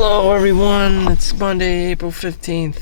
Hello everyone, it's Monday, April 15th.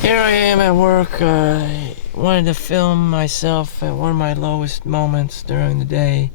Here I am at work. I wanted to film myself at one of my lowest moments during the day.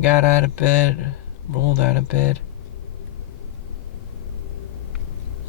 Got out of bed, rolled out of bed,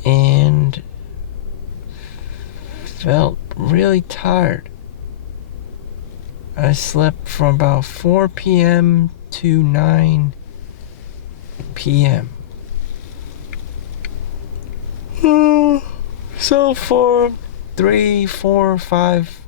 and felt really tired. I slept from about 4 p.m. to 9 p.m. So for 3, 4, 5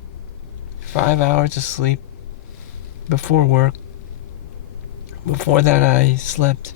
hours of sleep before work. Before that I slept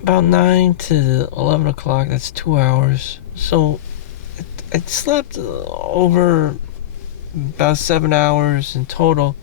about 9 to 11 o'clock. That's 2 hours. So I slept over about 7 hours in total,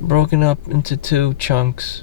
broken up into 2 chunks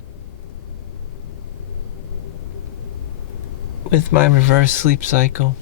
with my reverse sleep cycle.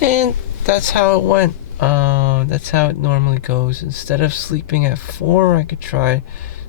And that's how it went. That's how it normally goes. Instead of sleeping at 4, I could try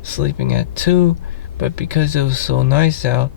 sleeping at 2, but because it was so nice out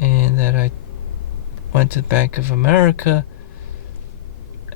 and that I went to Bank of America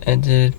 and did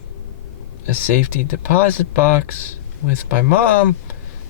a safety deposit box with my mom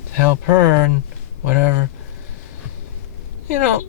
to help her and whatever. You know,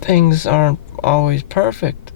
things aren't always perfect.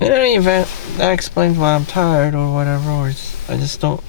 In any event, that explains why I'm tired or whatever, or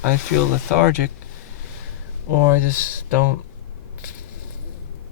I feel lethargic, or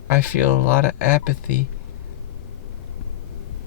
I feel a lot of apathy.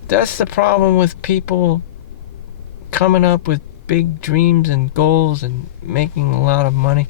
That's the problem with people coming up with big dreams and goals and making a lot of money.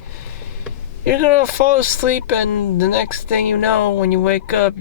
You're gonna fall asleep, and the next thing you know, when you wake up,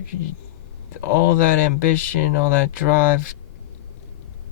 all that ambition, all that drive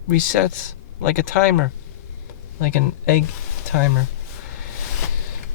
resets like a timer, like an egg timer.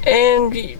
And you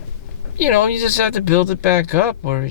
just have to build it back up, or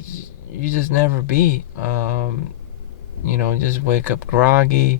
you just never be. You just wake up groggy.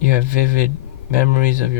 You have vivid memories of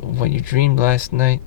what you dreamed last night.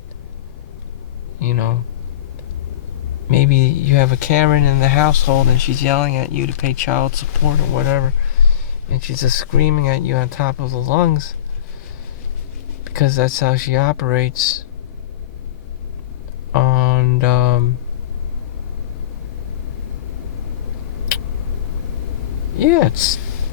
Maybe you have a Karen in the household and she's yelling at you to pay child support or whatever, and she's just screaming at you on top of the lungs because that's how she operates. And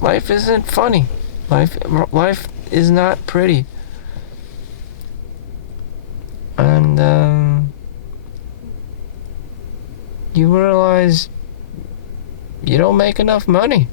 life isn't funny. Life is not pretty. And you realize you don't make enough money.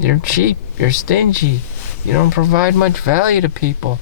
You're cheap, you're stingy, you don't provide much value to people.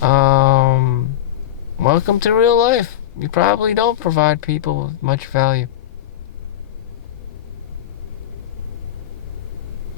Welcome to real life. You probably don't provide people with much value.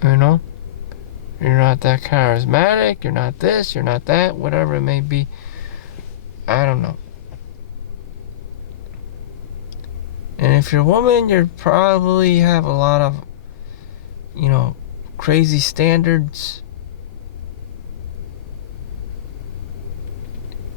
You're not that charismatic, you're not this, you're not that, whatever it may be. I don't know. And if you're a woman, you probably have a lot of, crazy standards.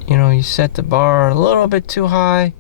You set the bar a little bit too high.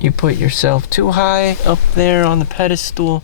You put yourself too high up there on the pedestal.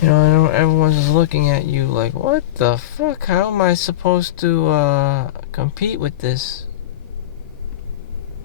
Everyone's just looking at you like, what the fuck? How am I supposed to compete with this?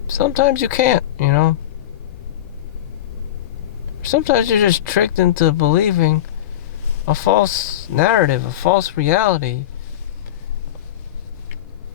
Sometimes you can't, Sometimes you're just tricked into believing a false narrative, a false reality.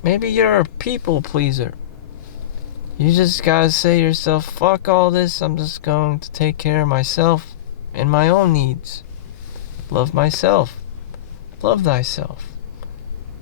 Maybe you're a people pleaser. You just gotta say to yourself, fuck all this, I'm just going to take care of myself and my own needs. Love myself. Love thyself.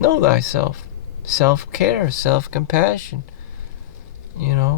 Know thyself. Self-care, self-compassion.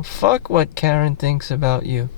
Fuck what Karen thinks about you.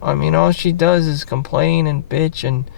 All she does is complain and bitch and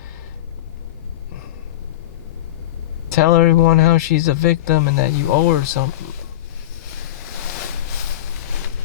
tell everyone how she's a victim and that you owe her some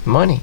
money.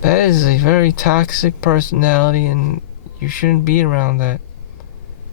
That is a very toxic personality, and you shouldn't be around that.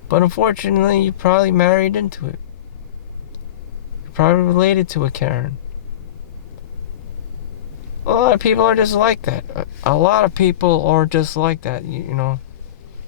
But unfortunately, you probably married into it. You're probably related to a Karen. A lot of people are just like that. A lot of people are just like that. You know,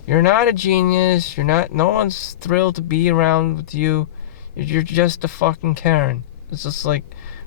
you're not a genius. You're not. No one's thrilled to be around with you. You're just a fucking Karen. It's just like,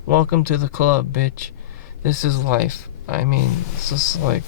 welcome to the club, bitch. This is life. I mean, it's just like,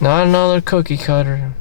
not another cookie cutter.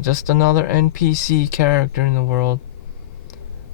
Just another NPC character in the world.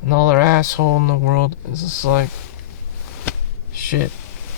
Another asshole in the world. It's just like, shit.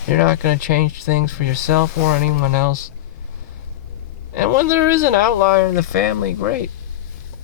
You're not gonna change things for yourself or anyone else. And when there is an outlier in the family, great.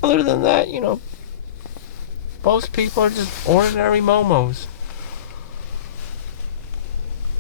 Other than that, you know, most people are just ordinary momos.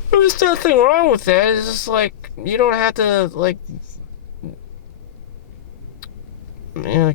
There's nothing wrong with that. It's just like, you don't have to, like, you know,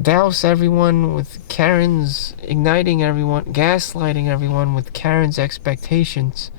douse everyone with Karen's, igniting everyone, gaslighting everyone with Karen's expectations.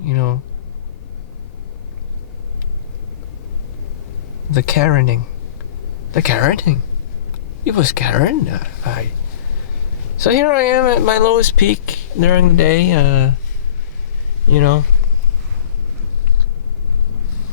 You know, the Karening. The Karening. It was Karen. So here I am at my lowest peak during the day. You know,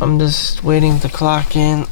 I'm just waiting to clock in,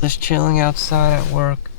just chilling outside at work.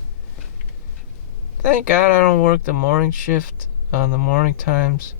Thank God I don't work the morning shift on the morning times.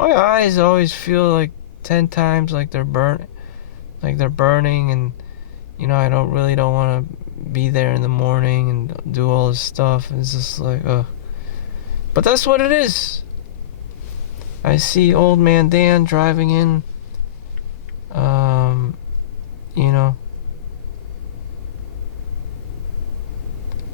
My eyes always feel like 10 times like they're burning, and you know, I don't want to be there in the morning and do all this stuff. It's just like, but that's what it is. I see old man Dan driving in. You know,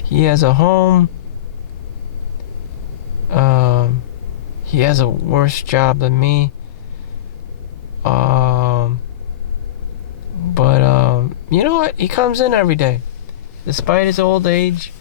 he has a home. He has a worse job than me. But you know what? He comes in every day. Despite his old age,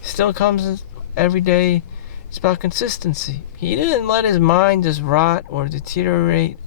he still comes in every day. It's about consistency. He didn't let his mind just rot or deteriorate.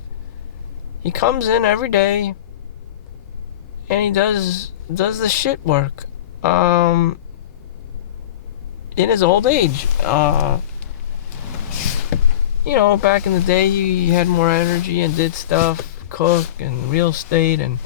He comes in every day and he does the shit work. In his old age. You know, back in the day, he had more energy and did stuff, cook and real estate and,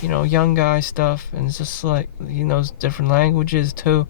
you know, young guy stuff. And it's just like, he knows different languages too.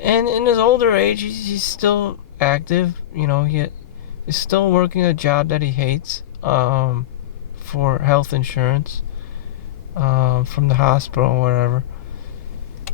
And in his older age, he's still active. You know, he's still working a job that he hates, for health insurance, from the hospital or whatever.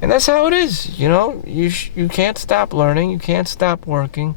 And that's how it is, you know. You can't stop learning. You can't stop working.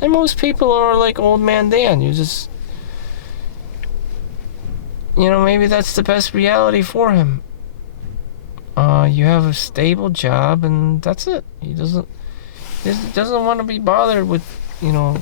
And most people are like old man Dan. You just, you know, maybe that's the best reality for him. You have a stable job and that's it. He doesn't want to be bothered with, you know,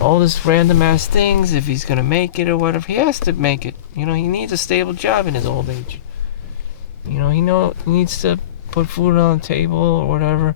all this random ass things, if he's gonna make it or whatever. He has to make it. You know, he needs a stable job in his old age. You know, he needs to put food on the table or whatever.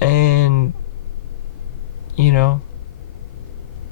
And, you know,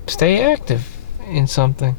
stay active in something.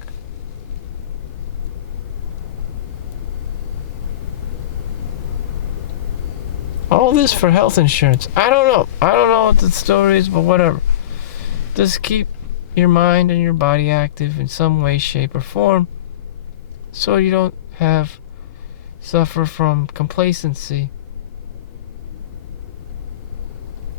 All this for health insurance. I don't know what the story is, but whatever. Just keep your mind and your body active in some way, shape, or form, so you don't suffer from complacency.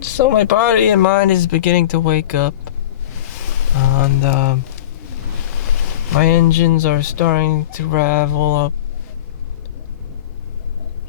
So my body and mind is beginning to wake up, and my engines are starting to ravel up.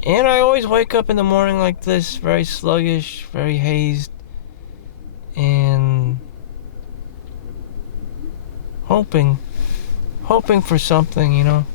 And I always wake up in the morning like this, very sluggish, very hazed, and hoping for something, you know.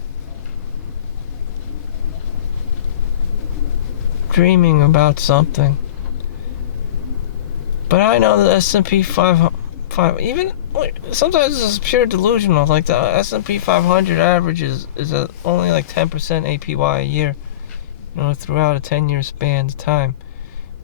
Dreaming about something. But I know the S&P 500, even sometimes it's pure delusional. Like the S&P 500 average is only like 10% APY a year. You know, throughout a 10-year span of time.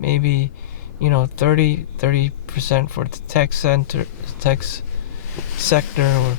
Maybe 30% for the tech sector, or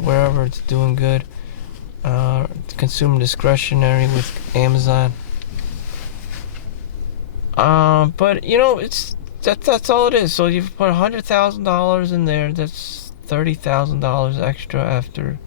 wherever it's doing good. Consumer discretionary with Amazon. But that's all it is. So you've put $100,000 in there. That's $30,000 extra after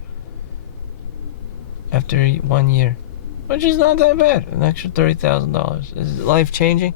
1 year, which is not that bad. An extra $30,000. Is it life changing?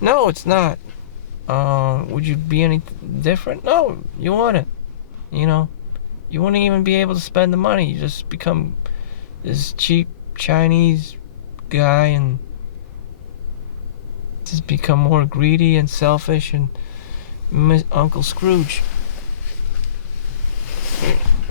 No, it's not. Would you be any different? No, you wouldn't. You wouldn't even be able to spend the money. You just become this cheap Chinese guy and just become more greedy and selfish and Uncle Scrooge.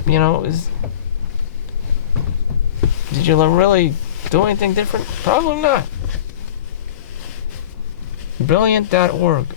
Did you really do anything different? Probably not. Brilliant.org.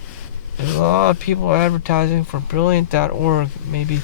There's a lot of people advertising for Brilliant.org. Maybe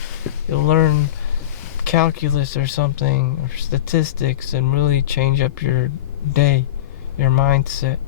you'll learn calculus or something, or statistics, and really change up your day, your mindset.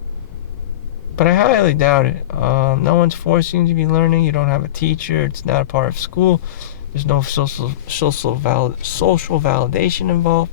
But I highly doubt it. No one's forcing you to be learning. You don't have a teacher. It's not a part of school. There's no social validation involved.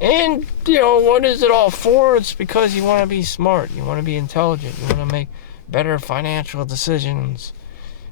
And, what is it all for? It's because you want to be smart. You want to be intelligent. You want to make better financial decisions,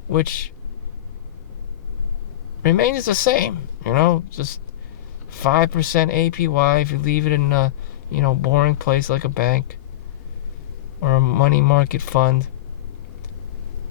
which remains the same. Just 5% APY if you leave it in a, boring place like a bank or a money market fund.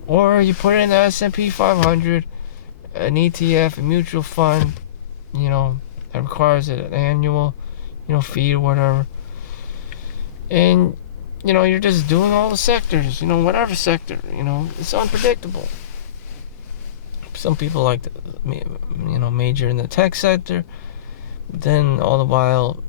Or you put it in the S&P 500, an ETF, a mutual fund, that requires an annual, fee or whatever. And, you're just doing all the sectors, whatever sector, it's unpredictable. Some people like to, major in the tech sector, but then all the while,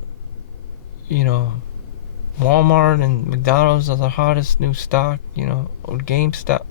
Walmart and McDonald's are the hottest new stock, or GameStop.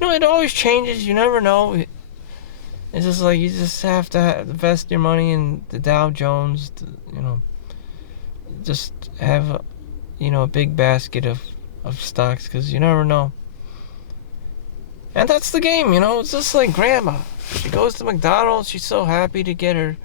It always changes. You never know. It's just like you just have to invest your money in the Dow Jones, just have, a big basket of stocks, because you never know. And that's the game, It's just like grandma. She goes to McDonald's. She's so happy to get her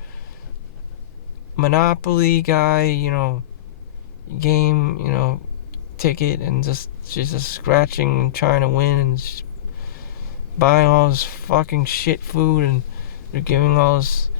Monopoly guy, game, ticket, and she's just scratching and trying to win, and she's buying all this fucking shit food, and they're giving all this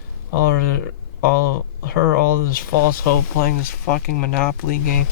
false hope, playing this fucking Monopoly game,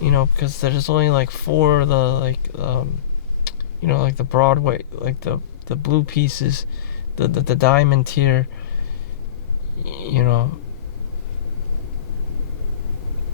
because there's only like 4 of the like the Broadway, like the blue pieces, the diamond tier,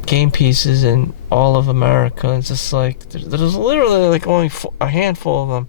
game pieces in all of America. It's just like there's literally like only a handful of them,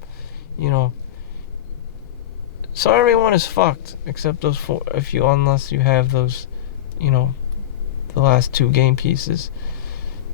So everyone is fucked except those 4, unless you have those, the last 2 game pieces,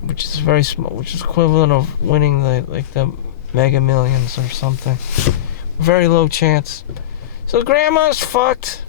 which is very small, which is equivalent of winning the Mega Millions or something. Very low chance. So grandma's fucked.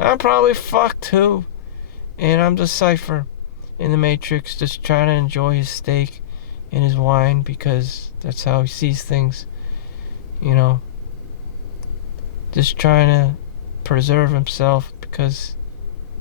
I'm probably fucked too, and I'm just Cypher in the Matrix, just trying to enjoy his steak and his wine, because that's how he sees things, just trying to preserve himself, because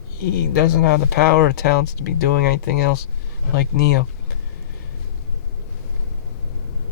he doesn't have the power or talents to be doing anything else like Neo.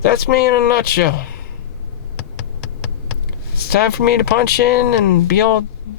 That's me in a nutshell. It's time for me to punch in and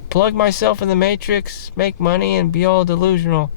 plug myself in the Matrix, make money, and be all delusional.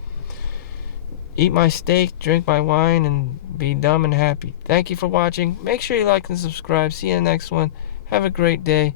Eat my steak, drink my wine, and be dumb and happy. Thank you for watching. Make sure you like and subscribe. See you in the next one. Have a great day.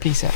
Peace out.